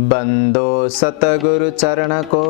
बंदो सतगुरु चरण को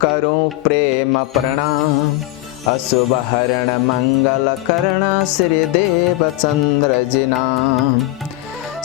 करूं प्रेम प्रणाम। अशुभ हरण मंगल करण श्री देव चंद्र जी नाम।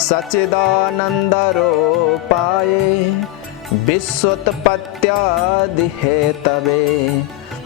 सचिदानंद रूपाये विश्वोत्पत्त्यादि हेतवे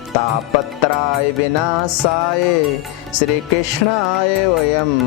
तापत्राय विनाशाय श्री कृष्णाय वयं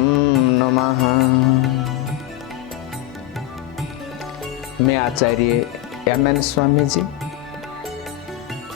नमः। मैं आचार्य एम.एन. स्वामी जी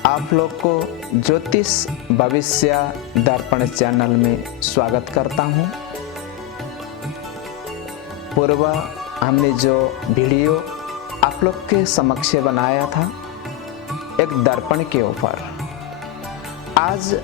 आप लोग को ज्योतिष भविष्य दर्पण चैनल में स्वागत करता हूं। पूर्व हमने जो वीडियो आप लोग के समक्ष बनाया था एक दर्पण के ऊपर, आज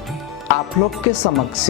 आप लोग के समक्ष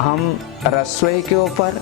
हम रसोई के ऊपर,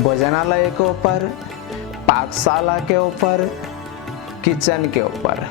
भोजनालय के ऊपर, पाकशाला के ऊपर, किचन के ऊपर,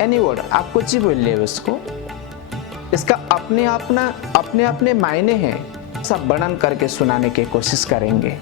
एनी वर्ड आप कुछ ही बोल ले उसको, इसका अपने अपने मायने हैं, सब वर्णन करके सुनाने की कोशिश करेंगे।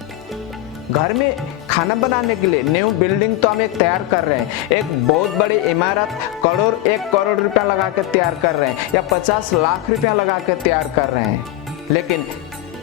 घर में खाना बनाने के लिए न्यू बिल्डिंग तो हम एक तैयार कर रहे हैं, एक बहुत बड़ी इमारत 1 करोड़ रुपया लगा के तैयार कर रहे हैं या 50 लाख रुपया लगा के तैयार कर रहे हैं, लेकिन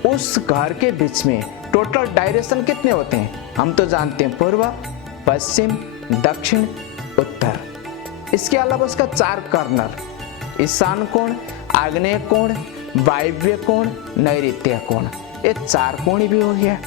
उस घर के बीच में टोटल डायरेक्शन कितने होते हैं हम तो जानते हैं, पूर्व, पश्चिम, दक्षिण, उत्तर। इसके अलावा उसका 4 कॉर्नर, ईशान कोण, आग्नेय कोण, वायव्य कोण, नैऋत्य कोण, ये 4 कोण भी हो गया।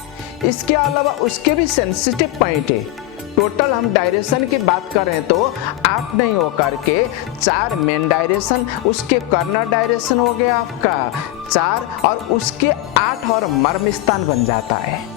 इसके अलावा उसके भी सेंसिटिव पॉइंट है। टोटल हम डायरेक्शन की बात करें तो 8 नहीं हो करके 4 मेन डायरेक्शन, उसके कॉर्नर डायरेक्शन हो गया आपका 4 और उसके 8 और मर्म स्थान बन जाता है।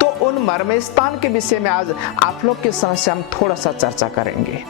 तो उन मर्म स्थान के विषय में आज आप लोग के समस्या हम थोड़ा सा चर्चा करेंगे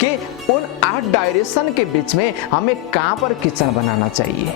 कि उन 8 डायरेक्शन के बीच में हमें कहां पर किचन बनाना चाहिए,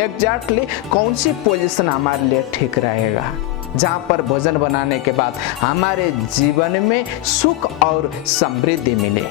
एग्जैक्टली कौन सी पोजीशन हमारे लिए ठीक रहेगा, जहां पर भोजन बनाने के बाद हमारे जीवन में सुख और समृद्धि मिले,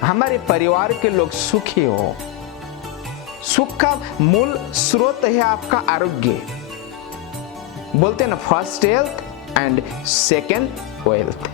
हमारे परिवार के लोग सुखी हो। सुख का मूल स्रोत है आपका आरोग्य, बोलते हैं ना first health and second wealth.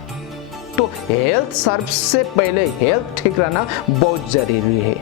तो हेल्थ सबसे पहले हेल्थ ठीक रहना बहुत जरूरी है।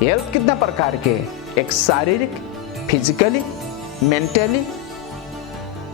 हेल्थ कितना प्रकार के, एक शारीरिक, फिजिकली, मेंटली।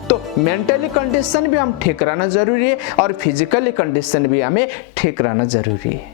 तो मेंटली कंडीशन भी हम ठीक रहना जरूरी है और फिजिकली कंडीशन भी हमें ठीक रहना जरूरी है।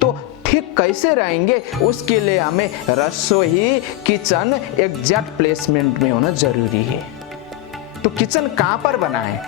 तो ठीक कैसे रहेंगे उसके लिए हमें रसोई, किचन एग्जैक्ट प्लेसमेंट में होना जरूरी है। तो किचन कहां पर बनाएं?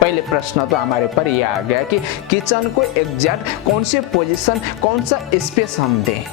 पहले प्रश्न तो हमारे पर यह आ गया कि किचन को एग्जैक्ट कौन सी पोजीशन, कौन सा स्पेस हम दें।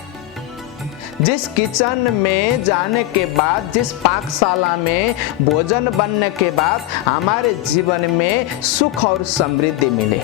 जिस किचन में जाने के बाद, जिस पाकशाला में भोजन बनने के बाद हमारे जीवन में सुख और समृद्धि मिले,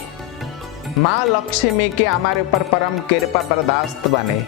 माँ लक्ष्मी के हमारे ऊपर परम कृपा बर्दाश्त बने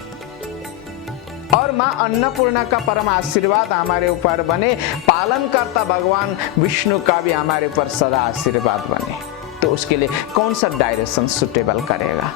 और माँ अन्नपूर्णा का परम आशीर्वाद हमारे ऊपर बने, पालन करता भगवान विष्णु का भी हमारे ऊपर सदा आशीर्वाद बने। तो उसके लिए कौन सा डायरेक्शन सुटेबल करेगा,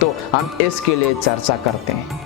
तो हम इसके लिए चर्चा करते हैं।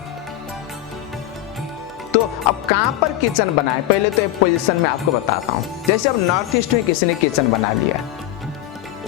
तो अब कहां पर किचन बनाएं, पहले तो एक पोजीशन में आपको बताता हूं। जैसे अब नॉर्थ ईस्ट में किसी ने किचन बना लिया,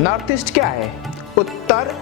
नॉर्थ ईस्ट क्या है, उत्तर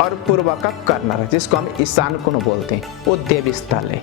और पूर्व का कॉर्नर, जिसको हम ईशान कोण बोलते हैं, वो देव स्थल है।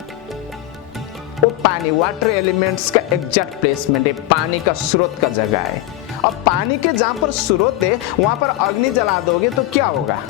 वो पानी, वाटर एलिमेंट्स का एग्जैक्ट प्लेसमेंट है, पानी का स्रोत का जगह है। अब पानी के जहां पर स्रोत है वहां पर अग्नि जला दोगे तो क्या होगा,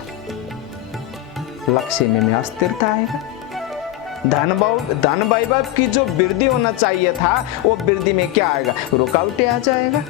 लक्ष्मी में अस्थिरता आएगा। धन वैभव की जो वृद्धि होना चाहिए था वो वृद्धि में क्या आएगा, रुकावटें आ जाएगा।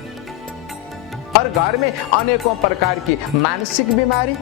और घर में अनेकों प्रकार की मानसिक बीमारी,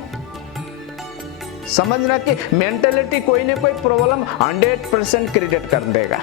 समझना कि मेंटालिटी कोई ना कोई प्रॉब्लम 100% क्रिएट कर देगा।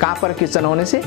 कहां पर किचन होने से,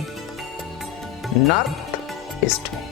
नॉर्थ ईस्ट में।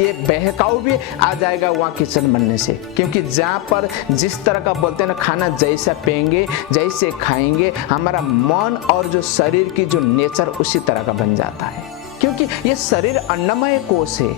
ये बहकाव भी आ जाएगा वहां किचन बनने से, क्योंकि जहां पर जिस तरह का बोलते हैं ना, खाना जैसा पिएंगे, जैसे खाएंगे, हमारा मन और जो शरीर की जो नेचर उसी तरह का बन जाता है। क्योंकि ये शरीर अन्नमय कोश है,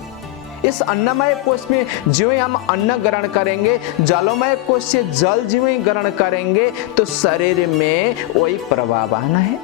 इस अन्नमय कोश में ज्यों ही हम अन्न ग्रहण करेंगे, जलमय कोश से जल ज्यों ही ग्रहण करेंगे तो शरीर में वही प्रभाव आना है।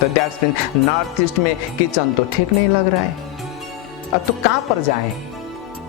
तो दैट्स मीन नॉर्थ ईस्ट में किचन तो ठीक नहीं लग रहा है। तो कहां पर जाएं?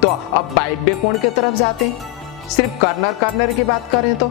तो अब वायव्य कोण की तरफ जाते हैं। सिर्फ कर्नर की बात करें तो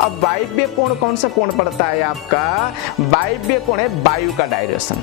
अब वायव्य कोण कौन सा कोण पड़ता है आपका? वायव्य कोण है वायु का डायरेक्शन,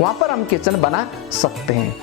वहां पर हम किचन बना सकते हैं।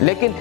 लेकिन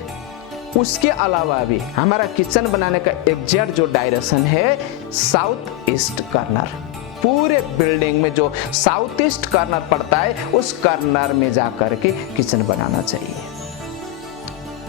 उसके अलावा भी हमारा किचन बनाने का एग्जैक्ट जो डायरेक्शन है साउथ ईस्ट कॉर्नर, पूरे बिल्डिंग में जो साउथ ईस्ट कॉर्नर पड़ता है उस कॉर्नर में जाकर के किचन बनाना चाहिए।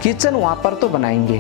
किचन वहां पर तो बनाएंगे,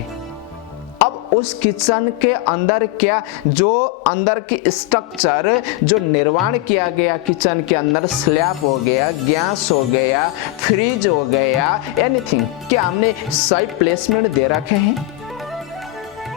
अब उस किचन के अंदर क्या जो अंदर की स्ट्रक्चर जो निर्माण किया गया, किचन के अंदर स्लैब हो गया, गैस हो गया, फ्रिज हो गया, एनीथिंग, क्या हमने सही प्लेसमेंट दे रखे हैं?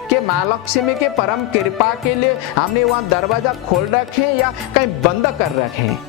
कि मां लक्ष्मी के परम कृपा के लिए हमने वहां दरवाजा खोल रखे हैं या कहीं बंद कर रखे हैं?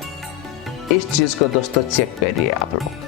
इस चीज को दोस्तों चेक करिए आप लोग।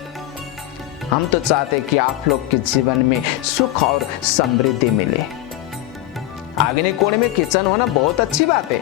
हम तो चाहते हैं कि आप लोग के जीवन में सुख और समृद्धि मिले। आग्नेय कोण में किचन होना बहुत अच्छी बात है,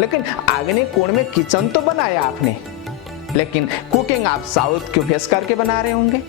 लेकिन आग्नेय कोण में किचन तो बनाया आपने, लेकिन कुकिंग आप साउथ क्यों फेस करके बना रहे होंगे?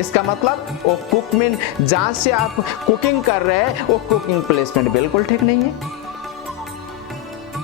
इसका मतलब वो कुक में जहां से आप कुकिंग कर रहे हैं वो कुकिंग प्लेसमेंट बिल्कुल ठीक नहीं है।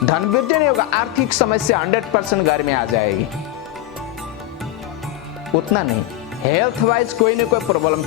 धन वृद्धि नहीं होगा, आर्थिक समस्या 100% घर में आ जाएगी। उतना नहीं, हेल्थ वाइज कोई ना कोई प्रॉब्लम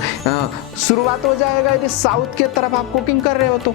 शुरुआत हो जाएगा यदि साउथ की तरफ आप कुकिंग कर रहे हो तो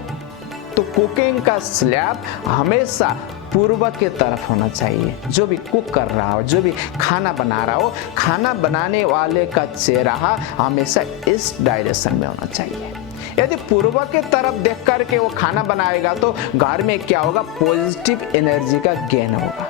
कुकिंग का स्लैब हमेशा पूर्व की तरफ होना चाहिए। जो भी कुक कर रहा हो, जो भी खाना बना रहा हो, खाना बनाने वाले का चेहरा हमेशा इस डायरेक्शन में होना चाहिए। यदि पूर्व की तरफ देख करके वो खाना बनाएगा तो घर में क्या होगा? पॉजिटिव एनर्जी का गेन होगा।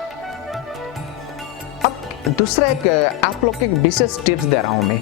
अब दूसरा एक आप लोग के विशेष टिप्स दे रहा हूं मैं।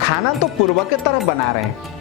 खाना तो पूर्व की तरफ बना रहे हैं,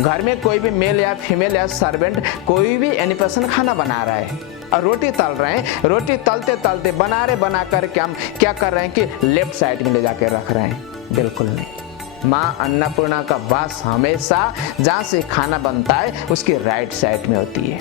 घर में कोई भी मेल या फीमेल या सर्वेंट कोई भी एनी पर्सन खाना बना रहा है और रोटी तल रहे हैं, रोटी तलते तलते बना करके हम क्या कर रहे हैं कि लेफ्ट साइड में ले जाकर रख रहे हैं? बिल्कुल नहीं। माँ अन्नपूर्णा का वास हमेशा जहां से खाना बनता है उसकी राइट साइड में होती है।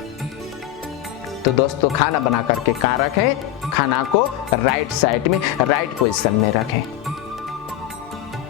तो दोस्तों खाना बना करके कहां रखें? खाना को राइट साइड में, राइट पोजीशन में रखें।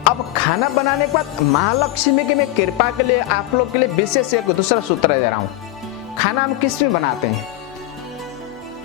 अब खाना बनाने के बाद महालक्ष्मी के मैं कृपा के लिए आप लोग के लिए विशेष एक दूसरा सूत्र दे रहा हूं। खाना हम किस में बनाते हैं?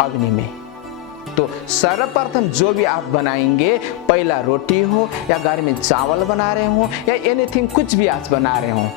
अग्नि में। तो सर्वप्रथम जो भी आप बनाएंगे, पहला रोटी हो या घर में चावल बना रहे हो या एनीथिंग कुछ भी आज बना रहे हो,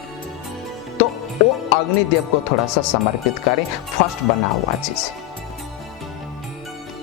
तो वो अग्निदेव को थोड़ा सा समर्पित करें, फर्स्ट बना हुआ चीज।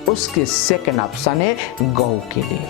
उसके सेकंड ऑप्शन है गौ के लिए।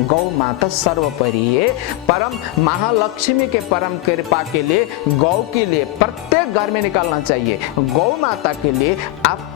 गौ माता सर्वोपरि है, परम महालक्ष्मी के परम कृपा के लिए गौ के लिए प्रत्येक घर में निकालना चाहिए। गौ माता के लिए आप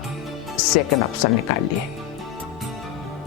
सेकंड ऑप्शन निकालिए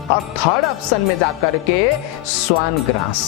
और थर्ड ऑप्शन में जाकर के स्वान ग्रास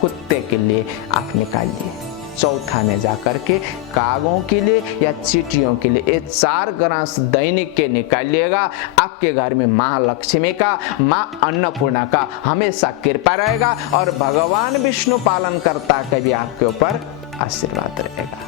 कुत्ते के लिए आप निकालिए। चौथा में जाकर के कागों के लिए या चींटियों के लिए ये 4 ग्रास दैनिक के निकालिएगा। आपके घर में माँ लक्ष्मी का, माँ अन्नपूर्णा का हमेशा कृपा रहेगा और भगवान विष्णु पालन करता का भी आपके ऊपर आशीर्वाद रहेगा।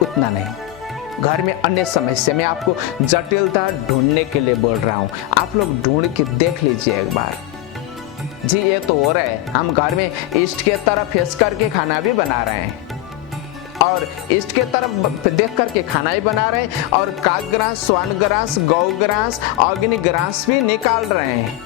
उतना नहीं, घर में अन्य समस्या में आपको जटिलता ढूंढने के लिए बोल रहा हूं। आप लोग ढूंढ के देख लीजिए एक बार। जी ये तो हो रहा है, हम घर में ईस्ट के तरफ फेस करके खाना भी बना रहे हैं और ईस्ट के तरफ देख करके खाना भी बना रहे हैं और काकग्रास, स्वानग्रास, गौग्रास, अग्निग्रास भी निकाल रहे हैं,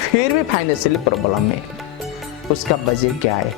फिर भी फाइनेंशियल प्रॉब्लम में। उसका वजह क्या है?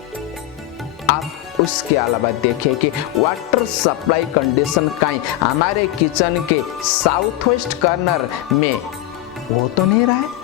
आप उसके अलावा देखिए कि वाटर सप्लाई कंडीशन कहीं हमारे किचन के साउथ वेस्ट कॉर्नर में हो तो नहीं रहा है,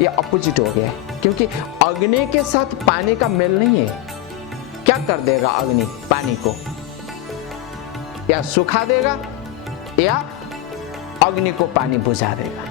या अपोजिट हो गया, क्योंकि अग्नि के साथ पानी का मेल नहीं है। क्या कर देगा अग्नि पानी को? या सुखा देगा या अग्नि को पानी बुझा देगा।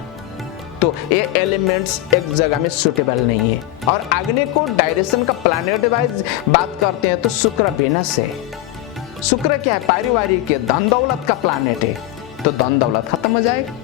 तो ये एलिमेंट्स एक जगह में सुटेबल नहीं है। और अग्नि को डायरेक्शन का प्लैनेट वाइज बात करते हैं तो शुक्र वेनस है। शुक्र क्या है? पारिवारिक है, धन दौलत का प्लैनेट है, तो धन दौलत खत्म हो जाएगा।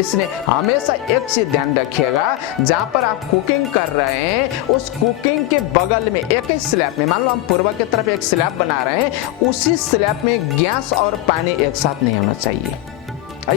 इसलिए हमेशा एक चीज ध्यान रखिएगा, जहां पर आप कुकिंग कर रहे हैं उस कुकिंग के बगल में एक ही स्लैब में, मान लो हम पूर्व की तरफ एक स्लैब बना रहे हैं, उसी स्लैब में गैस और पानी एक साथ नहीं होना चाहिए।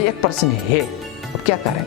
एक प्रश्न है, अब क्या करें?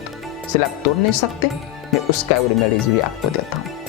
स्लैब तोड़ नहीं सकते, मैं उसका रेमेडीज भी आपको देता हूँ।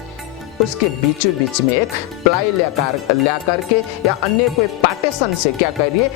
उसके बीचों बीच में एक प्लाई ला करके या अन्य कोई पार्टीशन से क्या करिए,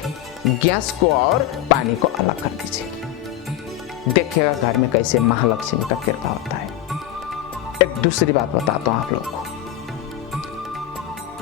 गैस को और पानी को अलग कर दीजिए। देखिएगा घर में कैसे महालक्ष्मी का कृपा होता है। एक दूसरी बात बताता हूँ आप लोगों को।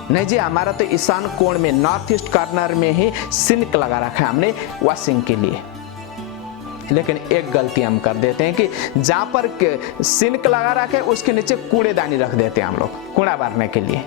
नहीं जी, हमारा तो ईशान कोण में नॉर्थ ईस्ट कॉर्नर में ही सिंक लगा रखा है हमने वॉशिंग के लिए। लेकिन एक गलती हम कर देते हैं कि जहां पर सिंक लगा रखे उसके नीचे कूड़ेदानी रख देते हैं हम लोग कूड़ा भरने के लिए,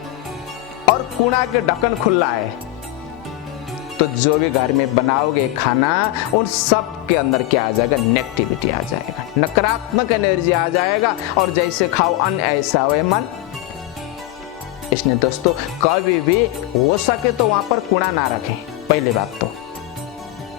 और कूड़ा के ढक्कन खुला है, तो जो भी घर में बनाओगे खाना उन सब के अंदर क्या आ जाएगा, नेगेटिविटी आ जाएगा, नकारात्मक एनर्जी आ जाएगा, और जैसे खाओ अन्न ऐसा हो मन। इसलिए दोस्तों कभी भी हो सके तो वहां पर कूड़ा ना रखें। पहली बात तो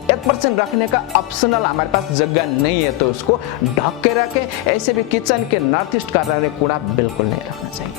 1% रखने का ऑप्शनल हमारे पास जगह नहीं है तो उसको ढक के रखें। ऐसे भी किचन के नॉर्थ ईस्ट कॉर्नर में कूड़ा बिल्कुल नहीं रखना चाहिए।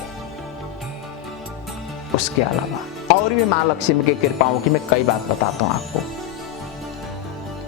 उसके अलावा और भी मां लक्ष्मी की कृपाओं की मैं कई बात बताता हूं आपको।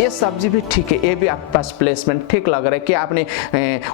ये सब्जी भी ठीक है, ये भी आपके पास प्लेसमेंट ठीक लग रहा है कि आपने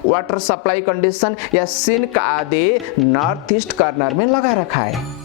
वाटर सप्लाई कंडीशन या सिंक आदि नॉर्थ ईस्ट कॉर्नर में लगा रखा है।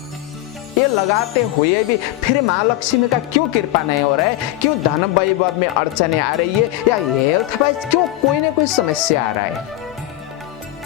ये लगाते हुए भी फिर मां लक्ष्मी का क्यों कृपा नहीं हो रहा है, क्यों धन वैभव में अड़चने आ रही है, या हेल्थ वाइज क्यों कोई ना कोई समस्या आ रहा है।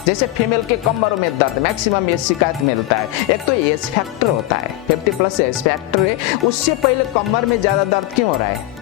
जैसे फीमेल के कमरों में दर्द मैक्सिमम ये शिकायत मिलता है। एक तो एज फैक्टर होता है, 50+ एज फैक्टर है, उससे पहले कमर में ज्यादा दर्द क्यों हो रहा है।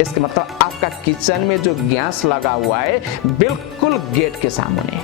इसका मतलब आपका किचन में जो गैस लगा हुआ है बिल्कुल गेट के सामने।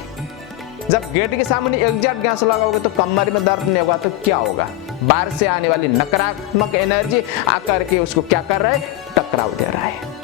जब गेट के सामने एग्जैक्ट गैस लगाओगे तो कमर में दर्द नहीं होगा तो क्या होगा, बाहर से आने वाली नकारात्मक एनर्जी आकर के उसको क्या कर रहा है, टकराव दे रहा है।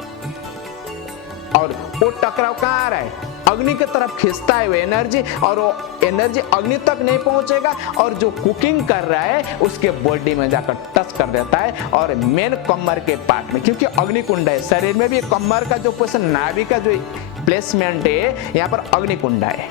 और वो टकराव कहाँ आ रहा है, अग्नि की तरफ खींचता है वो एनर्जी, और वो एनर्जी अग्नि तक नहीं पहुंचेगा, और जो कुकिंग कर रहा है उसके बॉडी में जाकर टच कर देता है, और मेन कमर के पार्ट में, क्योंकि अग्निकुंड है शरीर में भी, कमर का जो पोजीशन नाभि का जो प्लेसमेंट है यहाँ पर अग्निकुंड है,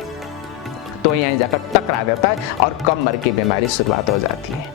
तो यहीं जाकर टकरा देता है और कमर की बीमारी शुरुआत हो जाती है।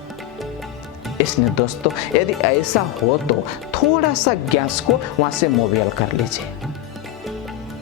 इसलिए दोस्तों यदि ऐसा हो तो थोड़ा सा गैस को वहां से मूव कर लीजिए।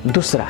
दूसरा,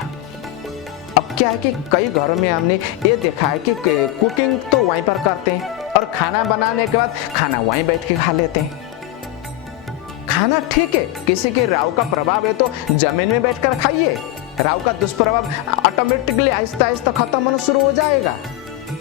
अब क्या है कि कई घरों में हमने ये देखा है कि कुकिंग तो वहीं पर करते हैं और खाना बनाने के बाद खाना वहीं बैठ के खा लेते हैं। खाना ठीक है, किसी के राहु का प्रभाव है तो जमीन में बैठकर खाइए, राहु का दुष्प्रभाव ऑटोमेटिकली आहिस्ता आहिस्ता खत्म होना शुरू हो जाएगा।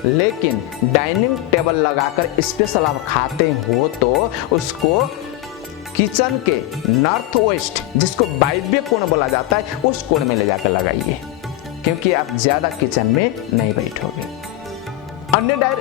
लेकिन डाइनिंग टेबल लगाकर स्पेशल आप खाते हो तो उसको किचन के नॉर्थ वेस्ट, जिसको वायव्य कोण बोला जाता है, उस कोण में ले जाकर लगाइए, क्योंकि आप ज्यादा किचन में नहीं बैठोगे।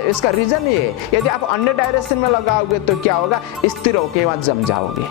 इसका रीजन ये है, यदि आप अन्य डायरेक्शन में लगाओगे तो क्या होगा, स्थिर होके वहां जम जाओगे।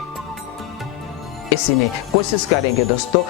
इसीलिए कोशिश करेंगे दोस्तों,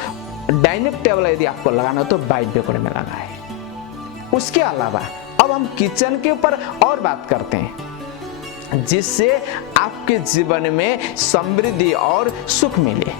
डाइनिंग टेबल यदि आपको लगाना हो तो वायव्य कोण में लगाएं। उसके अलावा अब हम किचन के ऊपर और बात करते हैं, जिससे आपके जीवन में समृद्धि और सुख मिले।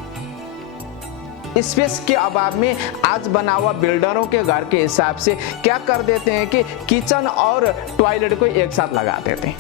स्पेस के अभाव में आज बना हुआ बिल्डरों के घर के हिसाब से क्या कर देते हैं कि किचन और टॉयलेट को एक साथ लगा देते हैं।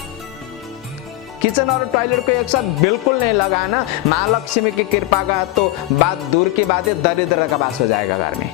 किचन और टॉयलेट को एक साथ बिल्कुल नहीं लगाना। मां लक्ष्मी की कृपा का तो बात दूर की बात है, दरिद्र का वास हो जाएगा घर में।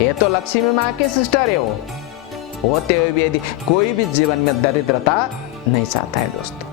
ये तो लक्ष्मी माँ के सिस्टर है, वो होते हुए भी यदि कोई भी जीवन में दरिद्रता नहीं चाहता है दोस्तों।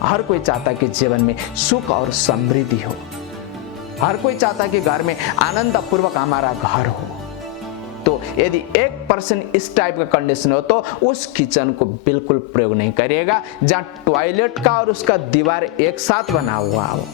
हर कोई चाहता है कि जीवन में सुख और समृद्धि हो, हर कोई चाहता है कि घर में आनंद पूर्वक हमारा घर हो। तो यदि 1% इस टाइप का कंडीशन हो तो उस किचन को बिल्कुल प्रयोग नहीं करिएगा जहां टॉयलेट का और उसका दीवार एक साथ बना हुआ हो।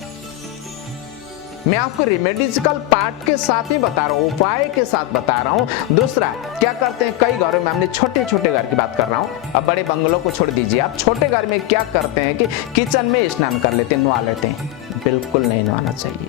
मैं आपको रेमेडिकल पार्ट के साथ ही बता रहा हूं, उपाय के साथ बता रहा हूं। दूसरा क्या करते हैं, कई घरों में, हमने छोटे छोटे घर की बात कर रहा हूं, अब बड़े बंगलों को छोड़ दीजिए, आप छोटे घर में क्या करते हैं कि किचन में स्नान कर लेते हैं, नहा लेते हैं। बिल्कुल नहीं नहाना चाहिए।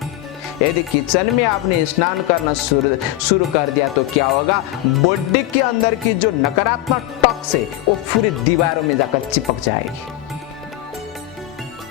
यदि किचन में आपने स्नान करना शुरू कर दिया तो क्या होगा, बॉडी के अंदर की जो नकारात्मक टॉक्स है वो पूरी दीवारों में जाकर चिपक जाएगी।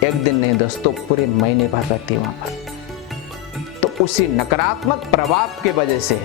एक दिन नहीं दोस्तों, पूरे महीने भर रहती है वहां पर। तो उसी नकारात्मक प्रभाव की वजह से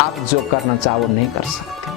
आप जो करना चाहो नहीं कर सकते,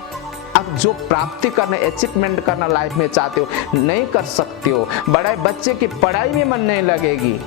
आप जो प्राप्ति करना, अचीवमेंट करना लाइफ में चाहते हो नहीं कर सकते हो। बड़े बच्चे की पढ़ाई में मन नहीं लगेगी।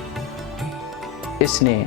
इसलिए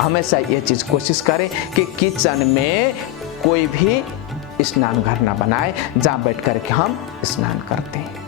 हमेशा ये चीज कोशिश करें कि किचन में कोई भी स्नान घर ना बनाए जहां बैठ करके हम स्नान करते हैं।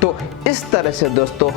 तो इस तरह से दोस्तों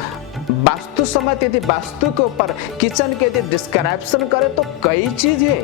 वास्तु समय यदि वास्तु के ऊपर किचन के यदि डिस्क्रिप्शन करें तो कई चीज है,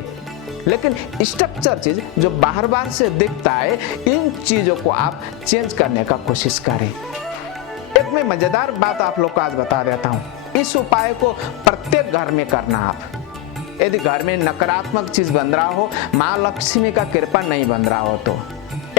लेकिन स्ट्रक्चर चीज जो बाहर बाहर से दिखता है, इन चीजों को आप चेंज करने का कोशिश करें। एक मैं मजेदार बात आप लोग को आज बता देता हूं। इस उपाय को प्रत्येक घर में करना आप। यदि घर में नकारात्मक चीज बन रहा हो, माँ लक्ष्मी का कृपा नहीं बन रहा हो, तो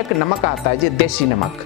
एक नमक आता है जी, देसी नमक,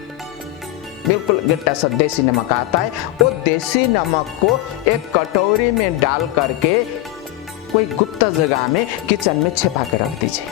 बिल्कुल गिट्टा सा देसी नमक आता है। वो देसी नमक को एक कटोरी में डाल करके कोई गुप्त जगह में किचन में छिपा के रख दीजिए,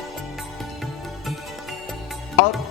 और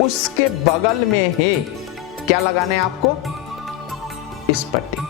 उसके बगल में ही क्या लगाना है आपको, इस पट्टी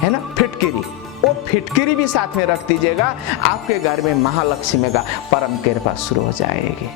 है ना, फिटकिरी, वो फिटकिरी भी साथ में रख दीजिएगा। आपके घर में महालक्ष्मी का परम कृपा शुरू हो जाएगी।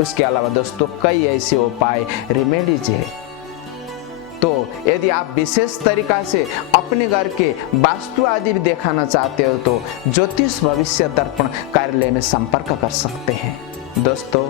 उसके अलावा दोस्तों कई ऐसे उपाय रेमेडीज है। तो यदि आप विशेष तरीका से अपने घर के वास्तु आदि भी दिखाना चाहते हो तो ज्योतिष भविष्य दर्पण कार्यालय में संपर्क कर सकते हैं। दोस्तों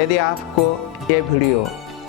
यदि आपको ये वीडियो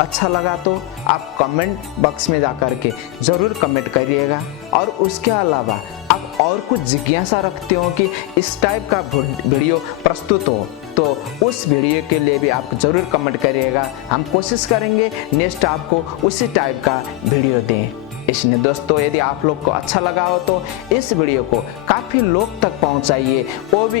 अच्छा लगा तो आप कमेंट बॉक्स में जाकर के जरूर कमेंट करिएगा, और उसके अलावा आप और कुछ जिज्ञासा रखते हो कि इस टाइप का वीडियो प्रस्तुत हो तो उस वीडियो के लिए भी आप जरूर कमेंट करिएगा। हम कोशिश करेंगे नेक्स्ट आपको उसी टाइप का वीडियो दें। इसलिए दोस्तों यदि आप लोग को अच्छा लगा हो तो इस वीडियो को काफ़ी लोग तक पहुंचाइए, वो भी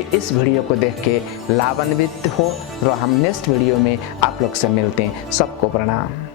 इस वीडियो को देख के लाभान्वित हो। और हम नेक्स्ट वीडियो में आप लोग से मिलते हैं। सबको प्रणाम।